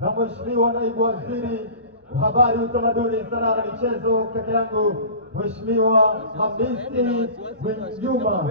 na Mheshimiwa Naibu Waziri wa Habari, Utamaduni, Sanaa na Michezo, kaka yangu Mheshimiwa Hamisi Mwinjuma,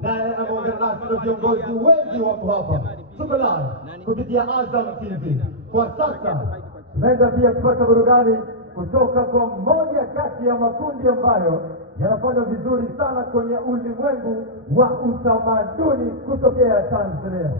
naye ameungana nasi na viongozi wengi wako hapa. Tuko live kupitia Azam TV. Kwa sasa tunaenda pia kupata burudani kutoka kwa mmoja kati ya makundi ambayo yanafanya vizuri sana kwenye ulimwengu wa utamaduni kutokea Tanzania.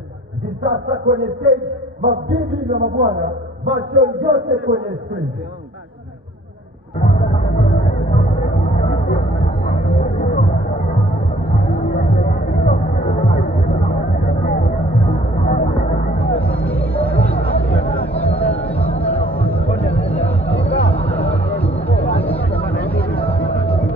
Hivi sasa kwenye stage, mabibi na mabwana, macho yote kwenye screen.